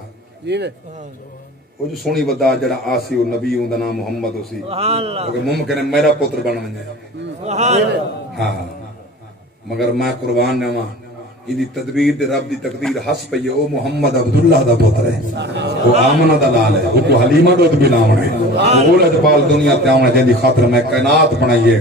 وہ جو سونی بدا جڑا آسی وہ نبی ہوں دا نام محمد اسی اگر ممکن ہے میرا پوتر بن ونجے ہاں مگر میں قربان نے وہاں یہ تدبیر دے رب دی تقدیر حس پئی ہے او محمد عبداللہ دا پوتر ہے وہ آمنہ دا لال ہے وہ کو حلیمہ دو بھی نام ہے وہ لجپال دنیا تے آمنہ جن دی خاطر میں کائنات بنائیے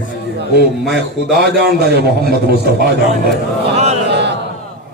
وہ میں خدا جاندا ہے محمد مصطفیٰ جاندا ہے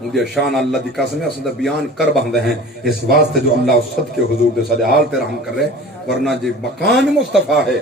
مجھے شان اللہ دی قسم ہے اسدہ بیان کر بندے ہیں اس واسطے جو اللہ اس صد کے حضور دے صدی حال تے رحم کر رہے ورنہ جی مقام مصطفیٰ ہے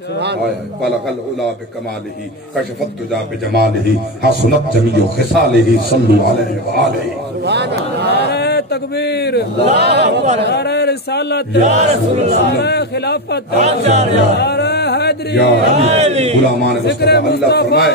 بلغ العلا بکمالہ کشفت تجا بجمالہ حسنت جمیع خصالہ صلو علیہ وآلہ نعرہ تکبیر نعرہ رسالت نعرہ خلافت نعرہ حیدری یا علی غلامان مصطفیٰ اللہ فرمائے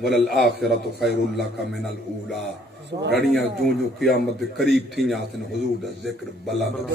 وَلَلْآخِرَةُ خَيْرٌ لَكَ مِنَ الْأُولَى گھڑیاں جو قیامت قریب تھیں آسن حضور دا ذکر بلند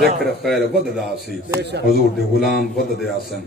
ذکر خیر ود دا سی حضور دے غلام ود دے آسن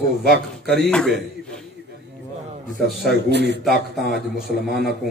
وہ وقت قریب ہے جیسا سیغونی طاقتاں آج مسلمانہ کو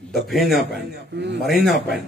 دپھینا پہن مرینا پہن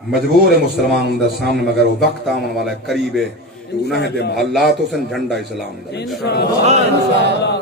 مجبور ہے مسلمان ان دا سامنے مگر وہ وقت آمن والا قریب ہے تو انہیں دے محلات حسن جھنڈا اسلام دا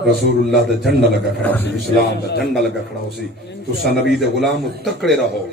رسول اللہ دا جھنڈا لگا کھڑا سی اسلام دا جھنڈا لگا کھڑا سی تو نبی دے غلام تکڑے رہو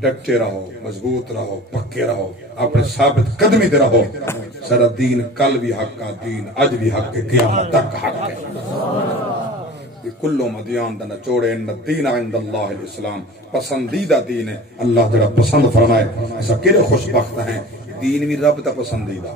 ڈٹے رہو مضبوط رہو پکے رہو اپنے ثابت قدمی دے رہو سارا دین کل بھی حق کا دین اج بھی حق کے قیامت تک حق ہے کلو مدیان دا نچوڑے ان الدین عند اللہ الاسلام پسندیدہ دین ہے اللہ جڑا پسند فرمائے ایسا کڑے خوشبخت ہیں دین بھی رب تا پسندیدہ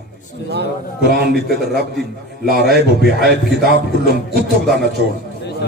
قرآن لیتے تا رب دی لا ریب و بیعید کتاب کلہم کتب دا نچوڑ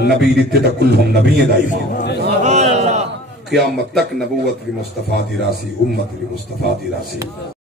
نبی لیتے تا کلہم نبی دا ایمان قیامت تک نبوت بھی مصطفیٰ دی راسی امت بھی مصطفیٰ دی راسی